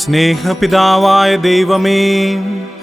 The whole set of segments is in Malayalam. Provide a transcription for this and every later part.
സ്നേഹപിതാവായ ദൈവമേ,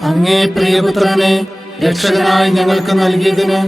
അങ്ങേ പ്രിയപുത്രനെ രക്ഷകനായി ഞങ്ങൾക്ക് നൽകിയതിന്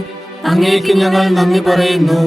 അങ്ങേക്ക് ഞങ്ങൾ നന്ദി പറയുന്നു.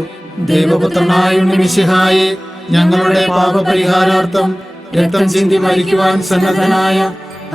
ദൈവപുത്രനായ ഉണ്ണിമിശിഹായെ ഞങ്ങളുടെ പാപപരിഹാരാർത്ഥം രക്തം ചിന്തി മരിക്കുവാൻ സന്നദ്ധനായ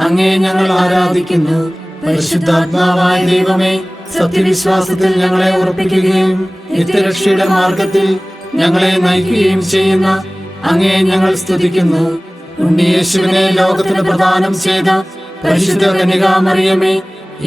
അങ്ങേ ഞങ്ങൾ ആരാധിക്കുന്നു. പരിശുദ്ധാത്മാവായ ദൈവമേ, സത്യവിശ്വാസത്തിൽ ഞങ്ങളെ ഉറപ്പിക്കുകയും നിത്യരക്ഷയുടെ മാർഗത്തിൽ ഞങ്ങളെ നയിക്കുകയും ചെയ്യുന്ന അങ്ങേ ഞങ്ങൾ സ്തുതിക്കുന്നു. ഉണ്ണിയേശുവിനെ ലോകത്തിന് പ്രദാനം ചെയ്ത പരിശുദ്ധ കന്യകാമറിയമേ,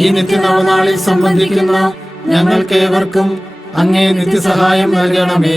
ഈ നിത്യനവനാളിൽ സംബന്ധിക്കുന്ന ഞങ്ങൾക്കേവർക്കും അങ്ങേ നിത്യസഹായം നൽകണമേ.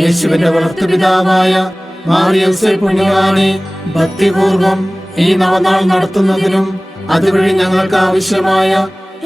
യേശുവിന്റെ വളർത്തുപിതാവായ മാറിയോസേപ്പ് പുണ്യവാനെ ഭക്തിപൂർവം ഈ നവനാൾ നടത്തുന്നതിനും അതുവഴി ഞങ്ങൾക്ക് ആവശ്യമായ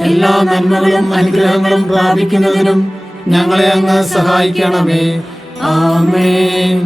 എല്ലാ നന്മകളും അനുഗ്രഹങ്ങളും പ്രാപിക്കുന്നതിനും ഞങ്ങളെ അങ്ങ് സഹായിക്കണമേ. ആമേൻ.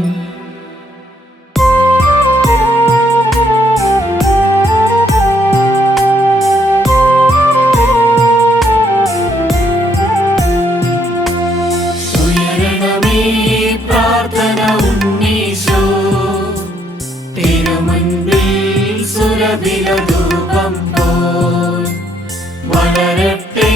വളരട്ടെ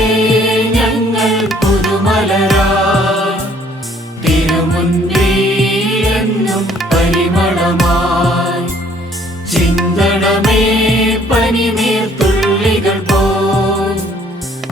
ഞങ്ങൾ പുതുമലരായി, തിരുമുൻപിലെന്നും പരിമളമായി. ചിന്തണമേ പനിനീർത്തുള്ളികൾ പോൽ,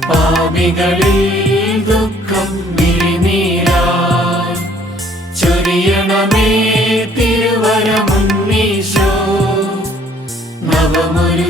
പാപികളിൽ ദുഃഖം വിഴിനീരായി. ചൊരിയണമേ തിരുവരമുന്നീശോ, നവമൊരു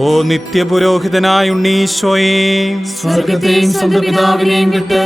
ഓ നിത്യപുരോഹിതനായ ഉണ്ണീശോയെ, സ്വർഗത്തെയും സ്വന്തം പിതാവിനെയും വിട്ട്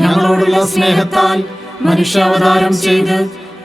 ഞങ്ങളോടുള്ള സ്നേഹത്താൽ മനുഷ്യാവതാരം ചെയ്ത്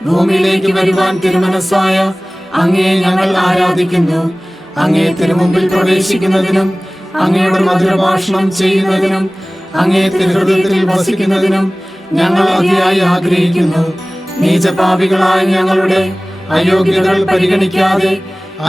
ഭൂമിയിലേക്ക് വരുവാൻ തിരുമനസ്സായ അങ്ങയെ ഞങ്ങൾ ആരാധിക്കുന്നു. അങ്ങേ തിരുമുമ്പിൽ പ്രവേശിക്കുന്നതിനും അങ്ങയുടെ മധുരഭാഷണം ചെയ്യുന്നതിനും അങ്ങേ തിരുഹൃദയത്തിൽ വസിക്കുന്നതിനും ഞങ്ങൾ അതിയായി ആഗ്രഹിക്കുന്നു. നീചപാപികളായ ഞങ്ങളുടെ അയോഗ്യതകൾ പരിഗണിക്കാതെ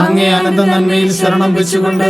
അങ്ങേ അനന്ത നന്മയിൽ ശരണം വെച്ചുകൊണ്ട്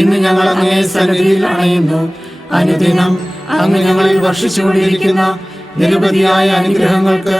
ഇന്ന് ഞങ്ങൾ അങ്ങേ സന്നിധിയിൽ അണയുന്നു. അനുദിനം അങ്ങ് ഞങ്ങളിൽ വർഷിച്ചുകൊണ്ടിരിക്കുന്ന നിരവധിയായ അനുഗ്രഹങ്ങൾക്ക്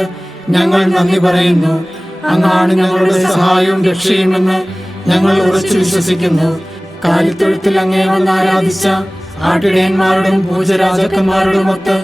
ഞങ്ങൾ നന്ദി പറയുന്നു. അങ്ങാണ് ഞങ്ങളുടെ സഹായവും രക്ഷയുമെന്ന് ഞങ്ങൾ ഉറച്ചു വിശ്വസിക്കുന്നു. കാലിത്തൊഴുത്തിൽ അങ്ങേ വന്ന് ആരാധിച്ച ആട്ടിടയന്മാരോടും പൂജരാജാക്കന്മാരോടുമൊത്ത്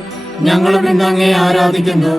ഞങ്ങളും ഇന്ന് അങ്ങേ ആരാധിക്കുന്നു.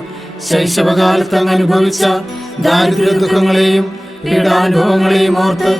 ശൈശവകാലത്ത് അങ്ങ് അനുഭവിച്ച ദാരിദ്ര്യ ദുഃഖങ്ങളെയും പീഡാനുഭവങ്ങളെയും ഓർത്ത്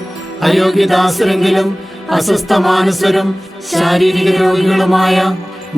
അയോഗ്യദാസരെങ്കിലും അസ്വസ്ഥ മാനസരും ശാരീരിക രോഗികളുമായ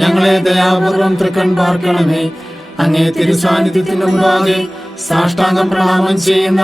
ഞങ്ങളെ ദയാപൂർവം തൃക്കൺ പാർക്കണമേ. അങ്ങേ തിരുസാന്നിധ്യത്തിന് മുമ്പാകെ സാഷ്ടാംഗം പ്രണാമം ചെയ്യുന്ന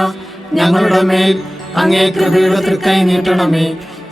ഞങ്ങളുടെ മേൽ അങ്ങേ കൃപയുടെ തൃക്കൈ നീട്ടണമേ.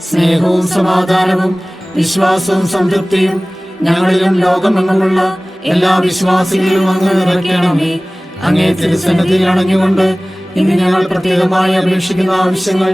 സ്നേഹവും സമാധാനവും വിശ്വാസവും സംതൃപ്തിയും ഞങ്ങളിലും ലോകമെങ്ങുമുള്ള എല്ലാ വിശ്വാസികളിലും അങ്ങ് നിറയ്ക്കണമേ. അങ്ങേ തിരുസന്നിധിയിൽ അണഞ്ഞുകൊണ്ട് ഇന്ന് ഞങ്ങൾ പ്രത്യേകമായി അപേക്ഷിക്കുന്ന ആവശ്യങ്ങൾ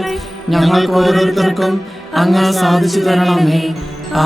ഞങ്ങൾക്ക് ഓരോരുത്തർക്കും അങ്ങ് സാധിച്ചു തരണമേ.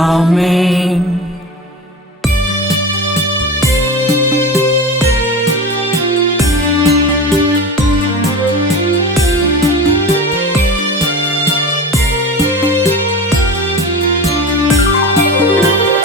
ആമേൻ.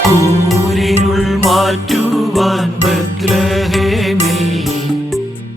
കൂരിരുൾ മാറ്റുവാൻ ബത്ലഹേമിൽ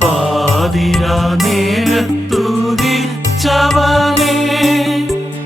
പാതിരാ നേരത്തുദിച്ചവനേ,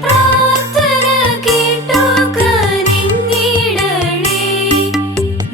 പ്രാർത്ഥന കേട്ടോ കനിഞ്ഞിടണേ,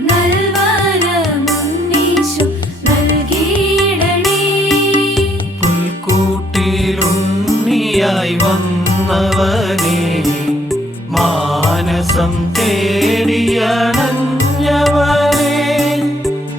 നൽവരമുന്നീശു നൽകിയിടണേ. പുൽക്കൂട്ടിലുണ്ണിയായി വന്നവനേ, മാനസം തേടിയണഞ്ഞവനേ,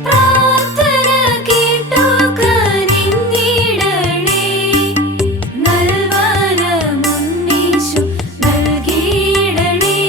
പ്രാർത്ഥന കേട്ടോ കനിഞ്ഞിടണേ, നൽവരമുന്നീശു നൽകിയിടണേ.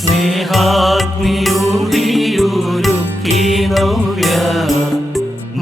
സ്നേഹാഗ്നിയുതിയൊരുക്കി നവ്യ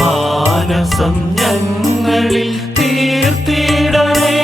മാനസം ഞങ്ങളിൽ തീർത്തിടണേ,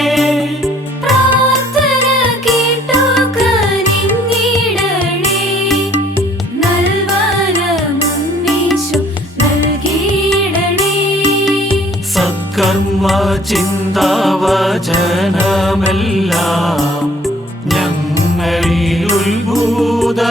പ്രാർത്ഥന കേട്ടോ കനിഞ്ഞിടണേ, നൽവരമുന്നീശു നൽകിയിടണേ. സത്കർമ്മ ചിന്താവചനമെല്ലാം ഞങ്ങളിൽ ഉത്ഭൂതമാക്കിടണേ,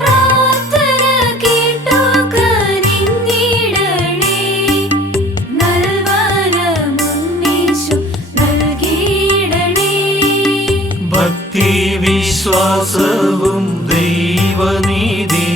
പ്രാർത്ഥന കേട്ടോ കനിഞ്ഞിടണേ, നൽവരമുന്നീശു നൽകിയിടണേ. ഭക്തി വിശ്വാസവും ദൈവനീതി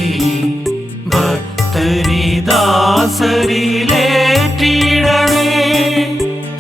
ഭക്തരിദാസരിലേറ്റിടണേ,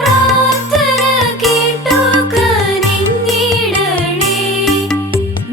പ്രാർത്ഥന കേട്ടോ കനിഞ്ഞിടണേ,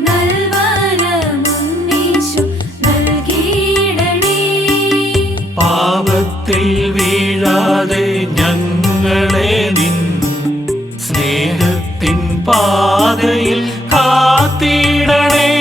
നൽവരമുന്നീശു നൽകിയിടണേ. പാപത്തിൽ വീഴാതെ ഞങ്ങളെ നിൻ സ്നേഹത്തിൻ പാതയിൽ കാത്തിടണേ,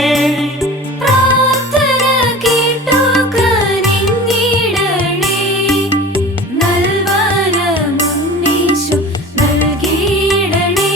പ്രാർത്ഥന കേട്ടോ കനിഞ്ഞിടണേ, നൽവരമുന്നീശു നൽകിയിടണേ.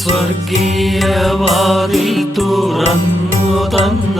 സ്വർഗീയവാതിൽ തുറന്നു തന്ന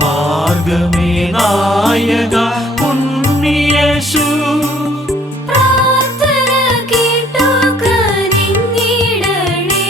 മാർഗമേ നായക ഉണ്ണിയേശു, പ്രാർത്ഥന കേട്ടോ കനിഞ്ഞിടണേ,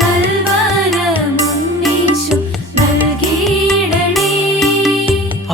നൽവരമുന്നീശു നൽകിയിടണേ.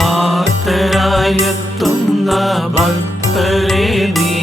ആർത്തരായെത്തുന്ന ഭക്തരെ നീ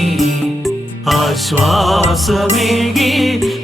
ആശ്വാസമേകി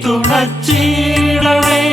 തുണച്ചിടണേ,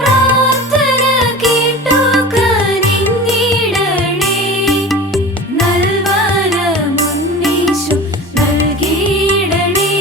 പ്രാർത്ഥന കേട്ടോ കനിഞ്ഞിടണേ, നൽവരമുന്നീശു നൽകിയിടണേ.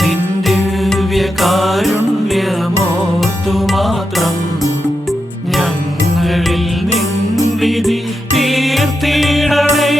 നിൻ ദിവ്യകാരുണ്യമോർത്തു മാത്രം ഞങ്ങളിൽ നിൻ വിധി തീർത്തിടണേ,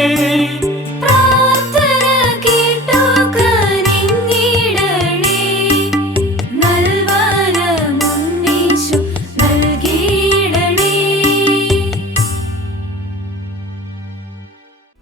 പ്രാർത്ഥന കേട്ടോ കനിഞ്ഞിടണേ, നൽവരമുന്നീശു നൽകിയിടണേ.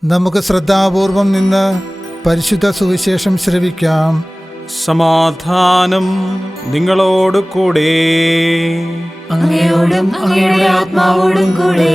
നമുക്ക് ശ്രദ്ധാപൂർവം നിന്ന് പരിശുദ്ധ സുവിശേഷം ശ്രവിക്കാം. സമാധാനം നിങ്ങളോട് കൂടെ. അങ്ങയോടും അങ്ങയുടെ ആത്മാവോടും കൂടെ.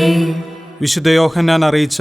വിശുദ്ധ യോഹന്നാൻ അറിയിച്ച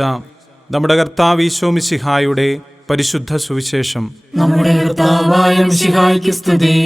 നമ്മുടെ കർത്താവ് ഈശോ മിശിഹായുടെ പരിശുദ്ധ സുവിശേഷം. നമ്മുടെ കർത്താവായ മിശിഹായ്ക്ക് സ്തുതി.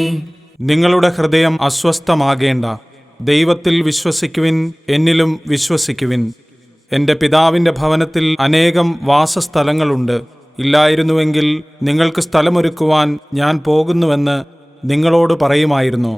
നിങ്ങളുടെ ഹൃദയം അസ്വസ്ഥമാകേണ്ട. ദൈവത്തിൽ വിശ്വസിക്കുവിൻ, എന്നിലും വിശ്വസിക്കുവിൻ. എൻ്റെ പിതാവിൻ്റെ ഭവനത്തിൽ അനേകം വാസസ്ഥലങ്ങളുണ്ട്. ഇല്ലായിരുന്നുവെങ്കിൽ നിങ്ങൾക്ക് സ്ഥലമൊരുക്കുവാൻ ഞാൻ പോകുന്നുവെന്ന് നിങ്ങളോട് പറയുമായിരുന്നു.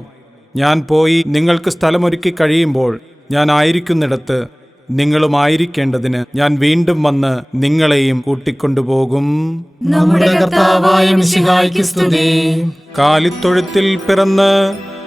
ഞാൻ പോയി നിങ്ങൾക്ക് സ്ഥലമൊരുക്കി കഴിയുമ്പോൾ ഞാൻ ആയിരിക്കുന്നിടത്ത് നിങ്ങളുമായിരിക്കേണ്ടതിന് ഞാൻ വീണ്ടും വന്ന് നിങ്ങളെയും കൂട്ടിക്കൊണ്ടുപോകും. നമ്മുടെ കർത്താവായ മിശിഹായ്ക്ക് സ്തുതി. കാലിത്തൊഴുത്തിൽ പിറന്ന്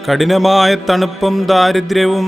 കഠിനമായ തണുപ്പും ദാരിദ്ര്യവും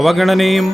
അവഗണനയും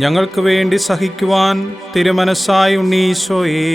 ഞങ്ങൾക്ക് വേണ്ടി സഹിക്കുവാൻ തിരുമനസ്സായ ഉണ്ണീശോയേ,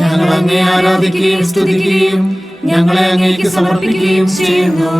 ഞങ്ങൾ അങ്ങേ ആരാധിക്കുകയും സ്തുതിക്കുകയും ഞങ്ങളെ അങ്ങേക്ക് സമർപ്പിക്കുകയും ചെയ്യുന്നു.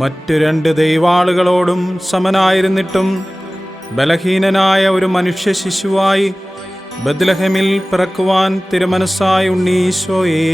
മറ്റു രണ്ട് ദൈവാളുകളോടും സമനായിരുന്നിട്ടും ബലഹീനനായ ഒരു മനുഷ്യ ശിശുവായി ബത്ലഹേമിൽ പിറക്കുവാൻ തിരുമനസ്സായ ഉണ്ണീശോയേ,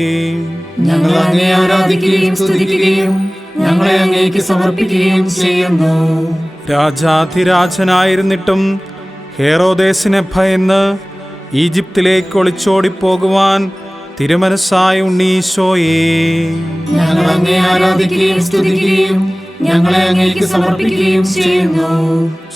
ഞങ്ങൾ അങ്ങേ ആരാധിക്കുകയും സ്തുതിക്കുകയും ഞങ്ങളെ അങ്ങേക്ക് സമർപ്പിക്കുകയും ചെയ്യുന്നു. രാജാധിരാജനായിരുന്നിട്ടും ഹേറോദേസിനെ ഭയന്ന് ഈജിപ്തിലേക്ക് ഒളിച്ചോടിപ്പോകുവാൻ തിരുമനസ്സായ ഉണ്ണീശോയേ, ഞങ്ങൾ അങ്ങേ ആരാധിക്കുകയും സ്തുതിക്കുകയും ഞങ്ങളെ അങ്ങേക്ക് സമർപ്പിക്കുകയും ചെയ്യുന്നു.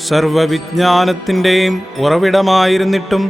സർവവിജ്ഞാനത്തിൻ്റെയും ഉറവിടമായിരുന്നിട്ടും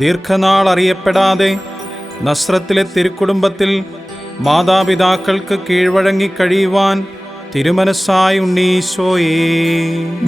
ദീർഘനാൾ അറിയപ്പെടാതെ നസ്രത്തിലെ തിരുക്കുടുംബത്തിൽ മാതാപിതാക്കൾക്ക് കീഴ്വഴങ്ങി കഴിയുവാൻ തിരുമനസ്സായ ഉണ്ണീശോയേ,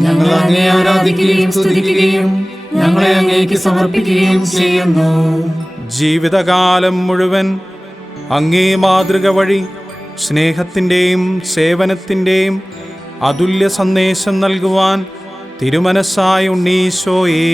ഞങ്ങൾ അങ്ങേ ആരാധിക്കുകയും സ്തുതിക്കുകയും ഞങ്ങളെ അങ്ങേക്ക് സമർപ്പിക്കുകയും ചെയ്യുന്നു. ജീവിതകാലം മുഴുവൻ അങ്ങേ മാതൃക വഴി സ്നേഹത്തിൻ്റെയും സേവനത്തിൻ്റെയും അതുല്യ സന്ദേശം നൽകുവാൻ തിരുമനസ്സായ ഉണ്ണീശോയേ,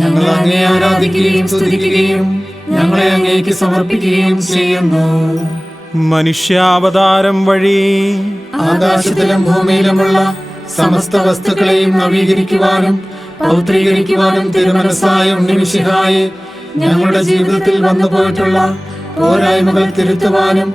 ഞങ്ങൾ അങ്ങേ ആരാധിക്കുകയും സ്തുതിക്കുകയും ഞങ്ങളെ അങ്ങേക്ക് സമർപ്പിക്കുകയും ചെയ്യുന്നു. മനുഷ്യാവതാരം വഴി ആകാശത്തിലും ഭൂമിയിലുമുള്ള സമസ്ത വസ്തുക്കളെയും നവീകരിക്കുവാനും പൗത്രീകരിക്കുവാനും തിരുമനസ്സായ ഉണ്ണിമിശിഹായെ ഞങ്ങളുടെ ജീവിതത്തിൽ വന്നുപോയിട്ടുള്ള പോരായ്മകൾ തിരുത്തുവാനും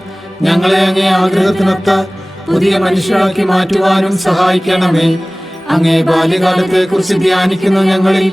ഞങ്ങളെ അങ്ങേ ആഗ്രഹത്തിനൊത്ത പുതിയ മനുഷ്യരാക്കി മാറ്റുവാനും സഹായിക്കണമേ. അങ്ങേ ബാല്യകാലത്തെ കുറിച്ച് ധ്യാനിക്കുന്ന ഞങ്ങളിൽ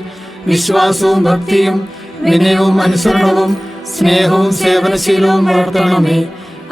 വിശ്വാസവും ഭക്തിയും വിനയവും അനുസരണവും സ്നേഹവും സേവനശീലവും വളർത്തണമേ.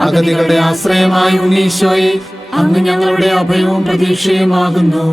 അഗതികളുടെ ആശ്രയമായ ഉണ്ണീശോയെ, അങ്ങ് ഞങ്ങളുടെ അഭയവും പ്രതീക്ഷയുമാകുന്നു.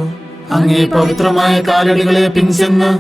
അങ്ങേ പവിത്രമായ കാലടികളെ പിൻചെന്ന്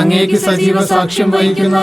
അങ്ങേക്ക് സജീവ സാക്ഷ്യം വഹിക്കുന്ന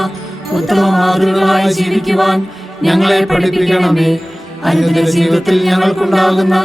ഉത്തമ മാതൃകളായി ജീവിക്കുവാൻ ഞങ്ങളെ പഠിപ്പിക്കണമേ. അനുദിന ജീവിതത്തിൽ ഞങ്ങൾക്കുണ്ടാകുന്ന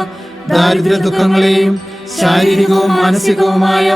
ദാരിദ്ര്യ ദുഃഖങ്ങളെയും ശാരീരികവും മാനസികവുമായ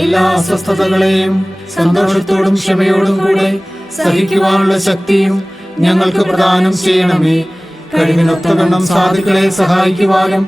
എല്ലാ അസ്വസ്ഥതകളെയും സന്തോഷത്തോടും ക്ഷമയോടും കൂടെ സഹിക്കുവാനുള്ള ശക്തിയും ഞങ്ങൾക്ക് പ്രദാനം ചെയ്യണമേ. കഴിവിനൊത്തവണ്ണം സാധുക്കളെ സഹായിക്കുവാനും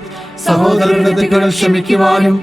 സഹോദരരുടെ തെറ്റുകൾ ക്ഷമിക്കുവാനും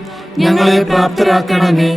ഞങ്ങളെ പ്രാപ്തരാക്കണമേ.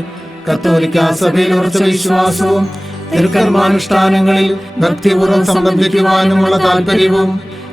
കത്തോലിക്ക സഭയിൽ ഉറച്ച വിശ്വാസവും തിരുക്കർമാനുഷ്ഠാനങ്ങളിൽ ഭക്തിപൂർവ്വം സംബന്ധിക്കുവാനുമുള്ള താല്പര്യവും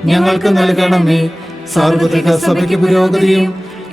ഞങ്ങൾക്ക് നൽകണമേ. സാർവത്രിക സഭയ്ക്ക് പുരോഗതിയും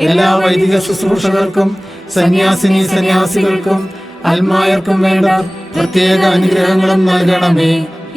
എല്ലാ വൈദിക ശുശ്രൂഷകർക്കും സന്യാസിനി സന്യാസികൾക്കും അൽമായർക്കും വേണ്ട പ്രത്യേക അനുഗ്രഹങ്ങളും നൽകണമേ.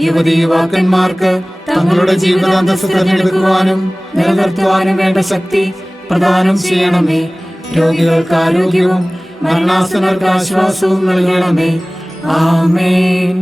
യുവതി യുവാക്കന്മാർക്ക് തങ്ങളുടെ ജീവിതാന്തസ് തിരഞ്ഞെടുക്കുവാനും നിലനിർത്തുവാനും വേണ്ട ശക്തി പ്രദാനം ചെയ്യണമേ. രോഗികൾക്ക് ആരോഗ്യവും മരണാസന്നർക്ക് ആശ്വാസവും നൽകണമേ. ആമേൻ.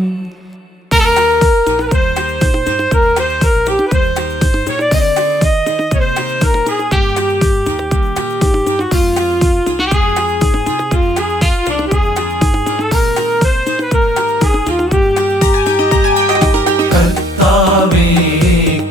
കർത്താവേ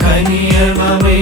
കനിയണമേ,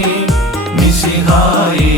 മിശിഹായേ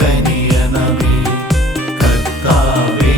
കനിയണമേ. കർത്താവേ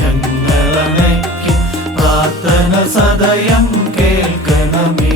ഞങ്ങളണയ്ക്കും പ്രാർത്ഥന സദയം കേൾക്കണമേ.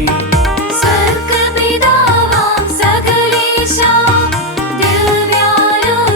സ്വർഗ്ഗപിതാവാം സകലേശാ, ദിവ്യാനുഗ്രഹമേകണമേ.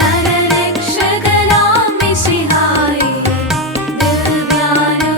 നരരക്ഷകനാം മിശിഹായേ, ദിവ്യാനുഗ്രഹമേകണമേ.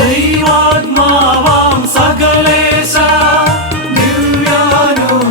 ദൈവാത്മാവാം സകലേശാ, ദിവ്യാനുഗ്രഹമേകണമേ.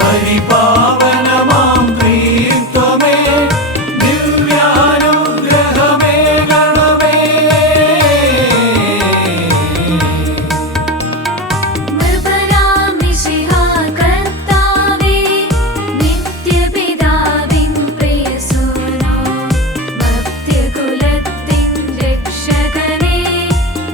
പരിപാവന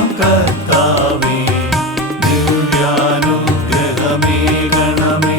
നൽകാം കർത്താവേ, ദിവ്യാനുഗ്രഹമേകണമേ.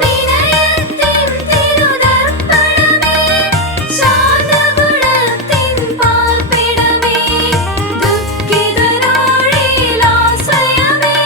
വിനയത്തിൻ തിരുതർപ്പണമേ, ശാന്തഗുണത്തിൻ പാർപ്പിടമേ, ദുഃഖിതരോടിലാശ്രയമേ,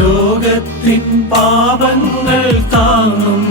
ലോകത്തിൻ പാപങ്ങൾ താങ്ങും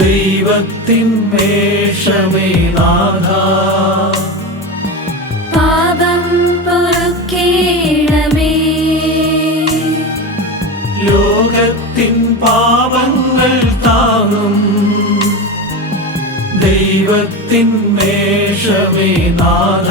ദൈവത്തിൻ മേഷമേ നാഥ, പാപം പൊറുക്കേണമേ, ലോകത്തിൻ പാപങ്ങൾ താങ്ങും ദൈവത്തിൻ മേഷമേ നാഥ,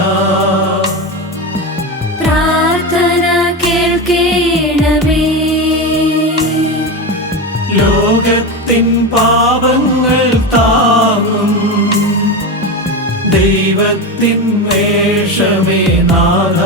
പ്രാർത്ഥന കേൾക്കേണമേ, ലോകത്തിൻ പാപങ്ങൾ താങ്ങും ദൈവത്തിൻ മേഷമേ നാഥ,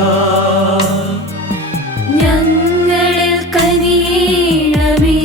ഞങ്ങളിൽ കനിയേണമേ.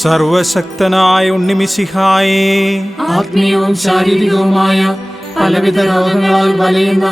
സർവശക്തനായ ഉണ്ണിമിശിഹായേ, ആത്മീയവും ശാരീരികവുമായ പലവിധ രോഗങ്ങളാൽ വലയുന്ന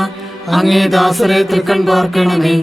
അങ്ങേ ദാസരെ തൃക്കൺ പാർക്കണമേ.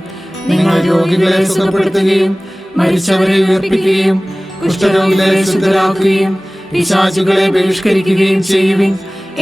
നിങ്ങൾ രോഗികളെ സുഖപ്പെടുത്തുകയും മരിച്ചവരെ ഉയർപ്പിക്കുകയും കുഷ്ഠരോഗികളെ ശുദ്ധരാക്കുകയും പിശാചുകളെ ബഹിഷ്കരിക്കുകയും ചെയ്യുവിൻ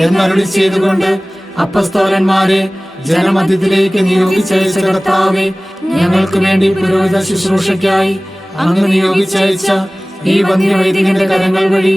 എന്നരുളി ചെയ്തുകൊണ്ട് അപ്പസ്തോലന്മാരെ ജനമധ്യത്തിലേക്ക് നിയോഗിച്ചയച്ച കർത്താവേ, ഞങ്ങൾക്ക് വേണ്ടി പുരോഹിത ശുശ്രൂഷയ്ക്കായി അങ്ങ് നിയോഗിച്ചയച്ച ഈ വന്യവൈദികന്റെ കരങ്ങൾ വഴി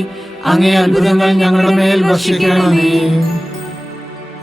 അങ്ങേ അത്ഭുതങ്ങൾ ഞങ്ങളുടെ മേൽ വർഷിക്കണമേ.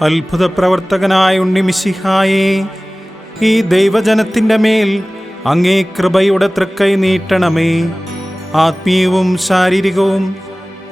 അത്ഭുത പ്രവർത്തകനായ ഉണ്ണിമിശിഹായേ, ഈ ദൈവജനത്തിൻ്റെ മേൽ അങ്ങേ കൃപയുടെ തൃക്കൈ നീട്ടണമേ. ആത്മീയവും ശാരീരികവും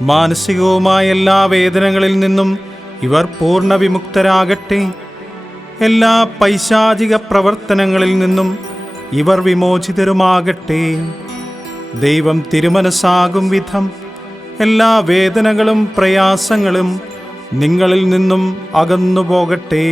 മാനസികവുമായ എല്ലാ വേദനകളിൽ നിന്നും ഇവർ പൂർണ്ണ വിമുക്തരാകട്ടെ. എല്ലാ പൈശാചിക പ്രവർത്തനങ്ങളിൽ നിന്നും ഇവർ വിമോചിതരുമാകട്ടെ. ദൈവം തിരുമനസ്സാകും വിധം എല്ലാ വേദനകളും പ്രയാസങ്ങളും നിങ്ങളിൽ നിന്നും അകന്നു പോകട്ടെ.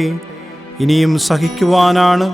ഇനിയും സഹിക്കുവാനാണ്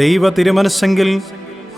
ദൈവ തിരുമനസ്സെങ്കിൽ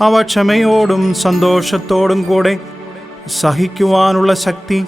അവ ക്ഷമയോടും സന്തോഷത്തോടും കൂടെ സഹിക്കുവാനുള്ള ശക്തി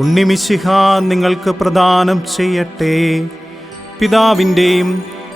ഉണ്ണിമിശിഹ നിങ്ങൾക്ക് പ്രദാനം ചെയ്യട്ടെ. പിതാവിൻ്റെയും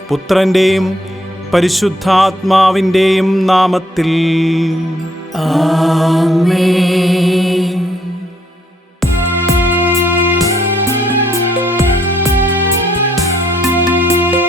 പുത്രൻ്റെയും പരിശുദ്ധാത്മാവിൻ്റെയും നാമത്തിൽ ആമേൻ.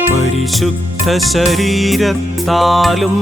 പരിശുദ്ധ ശരീരത്താലും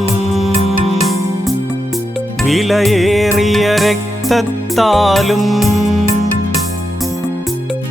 വിലയേറിയ രക്തത്താലും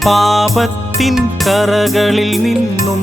പാപത്തിൻ കറകളിൽ നിന്നും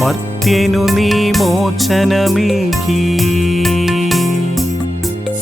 മർത്യനു നീ മോചനമേകി.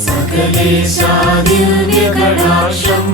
സകലേശാ ദിവ്യകടാക്ഷം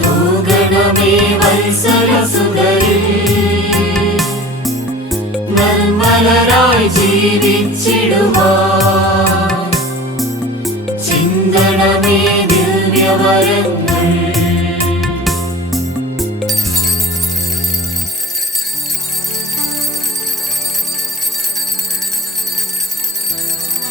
തൂഗണമേ വത്സലസുതരിൽ, നിർമ്മലരായി ജീവിച്ചിടുവാൻ ചിന്തണമേ ദിവ്യവരങ്ങൾ.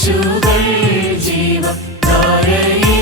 ശിശുകൾ ജീവധാരയിൽ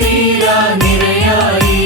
തീരാനിരയായി.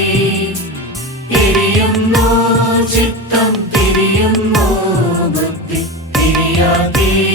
എരിയുന്നു ചിത്തം തിരിയുന്നു ബുദ്ധി തിരിയാതീരമെൻ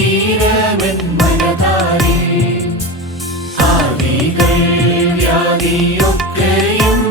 മനതാരിൽ. ആദികൾ വ്യാധിയൊക്കെയും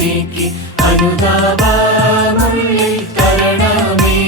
നീക്കി അനുതാപമുള്ളിൽ തരണമേ.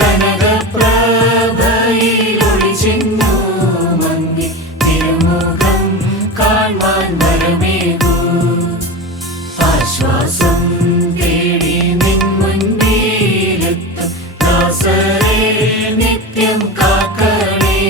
കനകപ്രഭയിൽ ഒളിച്ചിന്നു മങ്ങി തിരുമുഖം കാൺമാൻ വരമേകൂ. ആശ്വാസം തേടി നിൻ മുൻപിലെത്തും ദാസരെ നിത്യം കാക്കണേ.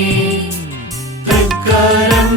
തൃക്കരം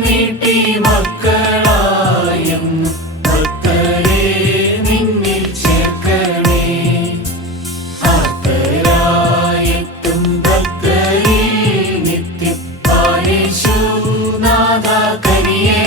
നീട്ടി മക്കളായെന്നു ഭക്തരെ നിന്നിൽ ചേർക്കണേ. ആർത്തരായെത്തും ഭക്തരിൽ നിത്യം യേശുനാഥ കനിയേ.